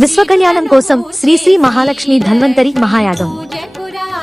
విశ్వ కళ్యాణం కోసం శ్రీ శ్రీ మహాలక్ష్మి ధన్వంతరి మహాయాగం.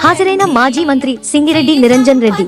హాజరైన మాజీ మంత్రి సింగిరెడ్డి నిరంజన్ రెడ్డి,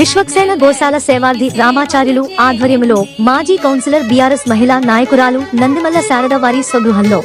విశ్వక్సేన గోశాల సేవార్థి రామాచార్యులు ఆధ్వర్యంలో మాజీ కౌన్సిలర్ బీఆర్ఎస్ మహిళా నాయకురాలు నందిమల్ల శారద వారి స్వగృహంలో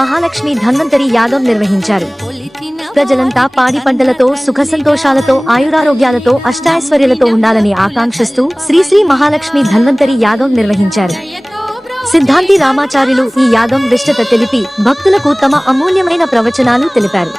మహాలక్ష్మి ధన్వంతరి యాగం నిర్వహించారు. ప్రజలంతా పాడి పంటలతో సుఖ సంతోషాలతో ఆయురారోగ్యాలతో అష్టైశ్వర్యాలతో ఉండాలని ఆకాంక్షిస్తూ శ్రీ శ్రీ మహాలక్ష్మి ధన్వంతరి యాగం నిర్వహించారు. సిద్ధాంతి రామాచార్యులు ఈ యాగం విశిష్టత తెలిపి భక్తులకు తమ అమూల్యమైన ప్రవచనాలు తెలిపారు.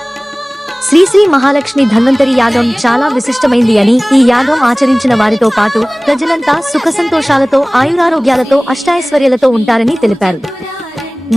శ్రీ శ్రీ మహాలక్ష్మి ధన్వంతరి యాగం చాలా విశిష్టమైంది అని, ఈ యాగం ఆచరించిన వారితో పాటు ప్రజలంతా సుఖ సంతోషాలతో ఆయురారోగ్యాలతో అష్టైశ్వర్యాలతో ఉంటారని తెలిపారు.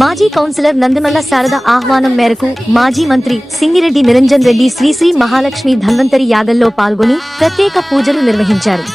మాజీ కౌన్సిలర్ నందిమల్ల శారద ఆహ్వానం మేరకు మాజీ మంత్రి సింగిరెడ్డి నిరంజన్ రెడ్డి శ్రీ శ్రీ మహాలక్ష్మి ధన్వంతరి యాగంలో పాల్గొని ప్రత్యేక పూజలు నిర్వహించారు.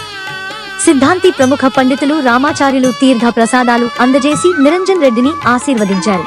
సిద్ధాంతి ప్రముఖ పండితులు రామాచార్యులు తీర్థ ప్రసాదాలు అందజేసి నిరంజన్ రెడ్డిని ఆశీర్వదించారు.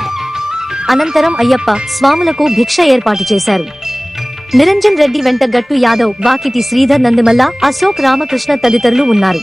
అనంతరం అయ్యప్ప స్వాములకు భిక్ష ఏర్పాటు చేశారు. నిరంజన్ రెడ్డి వెంట గట్టు యాదవ్, వాకిటి శ్రీధర్, నందిమల్ల, అశోక్, రామకృష్ణ తదితరులు ఉన్నారు.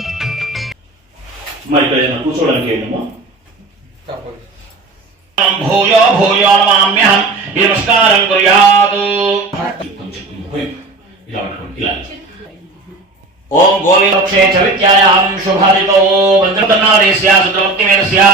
ओम गोविंदक्षे च विद्यायां शुभादितो वज्रतनादेस्या सुद्रवक्तिमेरस्या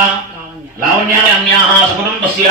लावण्यान्याः सकुटुम्बस्य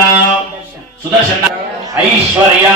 सुदर्शन ऐश्वर्या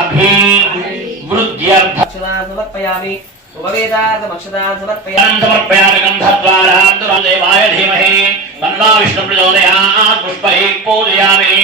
अभिवृद्ध्यर्थ समर्पयामि उपवेदार्थमक्षतान् समर्पयामि गन्धद्वारा दुरादेवाय धीमहि तन्नो विष्णुः प्रचोदयात् पुष्पैः पूजयामि.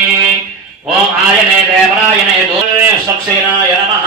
ओम आयने देवरायने दुर्सक्षेनाय नमः.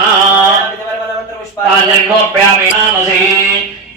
पाञ्चोप्यामि नामसि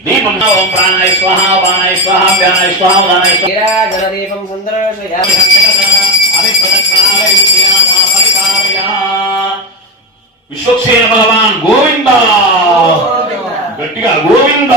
दीपं ओम प्राणाय स्वाहा वाणाय स्वाहा व्यानाय स्वाहा उदानाय स्वाहा जलदीपं सुन्दरशयामि अभिप्रदक्षिणाय विष्णुनामा परिपालया. विश्वक्सेन भगवान गोविंद गट्टिगा गोविंद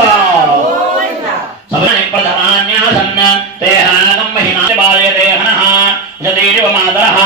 सदने प्रधानान्यासन्न तेहागं महिमानि बालयते हनः यदेव मातरः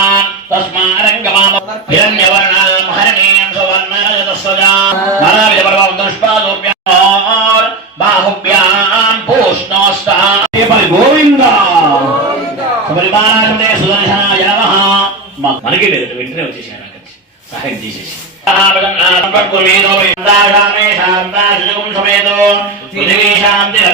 तस्मारङ्गमाम हिरण्यवर्णां हरणीं सुवर्णरजतस्वजा बाहुभ्यां पूष्णोस्ता गोविंद सबरिमानंदे सुदर्शनाय नमः. మనకి లేదు వెంటనే వచ్చేసాను, నాకు సహాయం చేసేసి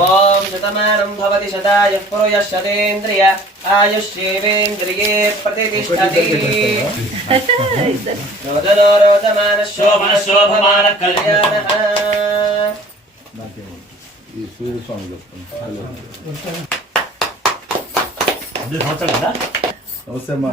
ओम शतमानं भवति शतायुः पुरुषः शतेन्द्रिय आयुष्येवेन्द्रिये प्रतिष्ठति. रोदनो रोदमानः शोभनः शोभमानः कल्याणः. నమస్తే అమ్మా.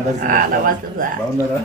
బాగున్నారా?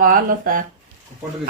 బాగున్నా సార్.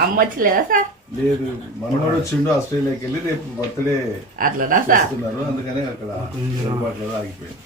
అమ్మ వచ్చలేదా సార్? లేదు, మనవాడు వచ్చిండు ఆస్ట్రేలియాకి వెళ్ళి రేపు బర్త్డే అట్లనా సార్? చేస్తున్నారు, అందుకనే అక్కడ ఏర్పాట్లు ఆగిపోయింది.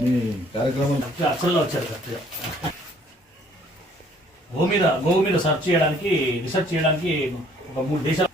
మీ కార్యక్రమం అక్కడ వచ్చారు. గోవు మీద రీసెర్చ్ చేయడానికి ఒక 3 దేశాలు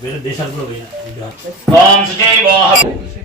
వేరే దేశాలు కూడా పోయినా.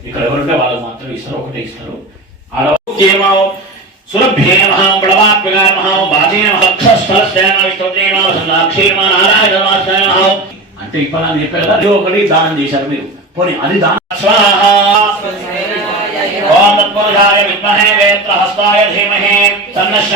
ఇక్కడ ఎవరుంటే వాళ్ళకి మాత్రం ఇస్తారు, ఒకటే ఇస్తారు. అంటే ఇప్పుడు నేను చెప్పాను కదా, ఒకటి దానం చేశారు మీరు, పోనీ అది దానం. ఓం తత్పురుషాయ విద్మహే వేత్రహస్తాయ ధీమహి తన్నః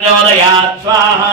ప్రచోదయాత్ స్వాహా.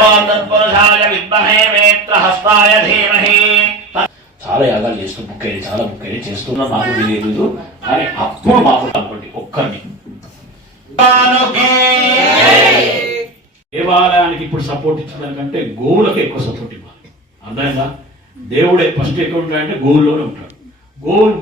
ఓం తత్పురుషాయ విద్మహే వేత్రహస్తాయ ధీమహి. చాలా యాగాలు చేస్తూ చాలా బుక్కైతే చేస్తున్నా, మాకు తెలియదు. కానీ అప్పుడు మాకు అనుకోండి ఒక్కరిని దేవాలయానికి ఇప్పుడు సపోర్ట్ ఇచ్చడానికంటే గోవులకు ఎక్కువ సపోర్ట్ ఇవ్వాలి. అర్థమైందా? దేవుడే ఫస్ట్ ఎక్కడ ఉంటాడంటే గోవుల్లోనే ఉంటాడు. గోవులు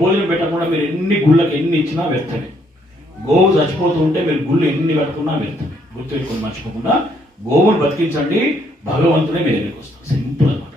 భోజనం పెట్టకుండా మీరు ఎన్ని గుళ్ళకి ఎన్ని ఇచ్చినా వ్యర్థమే. గోవు చచ్చిపోతూ ఉంటే మీరు గుళ్ళు ఎన్ని కట్టుకున్నా వ్యర్థమే. గుర్తుపెట్టుకొని మర్చిపోకుండా గోవును బతికించండి, భగవంతుడే మీ దగ్గరికి వస్తారు. సింపుల్ అన్నమాట.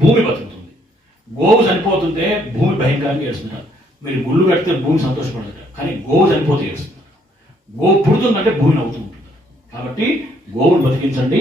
భూమి బతుకుతుంది. గోవు చనిపోతుంటే భూమి భయంకరంగా ఏడుస్తుంటారు. మీరు గుళ్ళు కడితే భూమి సంతోషపడదు, కానీ గోవు చనిపోతే ఏడుస్తుంటారు. గోవు పుడుతుందంటే భూమి నవ్వుతూ ఉంటుంది. కాబట్టి గోవును బతికించండి,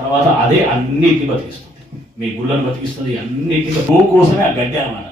తర్వాత అదే అన్నిటిని బతికిస్తుంది. మీ గుళ్ళను బతికిస్తుంది అన్నిటికీ గోవు కోసమే ఆ గడ్డి అన్నమాట,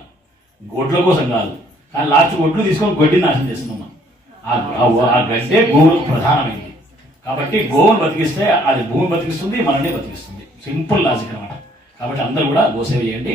గొడ్ల కోసం కాదు. కానీ లాస్ట్ గొడ్లు తీసుకొని గడ్డిని నాశనం చేస్తున్నాం మనం. ఆ గడ్డే గోవులకు ప్రధానమైంది. కాబట్టి గోవును బతికిస్తే అది భూమి బతికిస్తుంది, మనల్ని బతికిస్తుంది. సింపుల్ లాజిక్ అనమాట. కాబట్టి అందరూ కూడా గోసేవ చేయండి.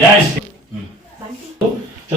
జై శ్రీ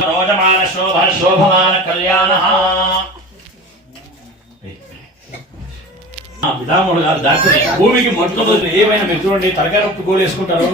రోజమాన శోభ శోభమాన కళ్యాణ విధాముడు గారు డాక్టర్ భూమికి మొట్టతో ఏమైనా మీరు చూడండి, తరగతి నొప్పి గోలు వేసుకుంటారు,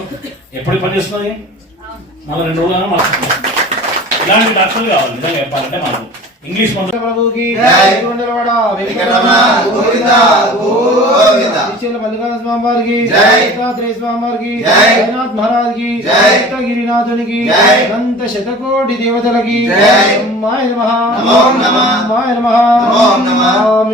ఎప్పటికి పనిచేస్తుంది? మళ్ళీ 2 రోజులు మాకు ఇలాంటి డాక్టర్లు కావాలి. నిజంగా చెప్పాలంటే మాకు ఇంగ్లీష్ గిరినాథునికి అనంత శతకోటి దేవతలకి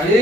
అది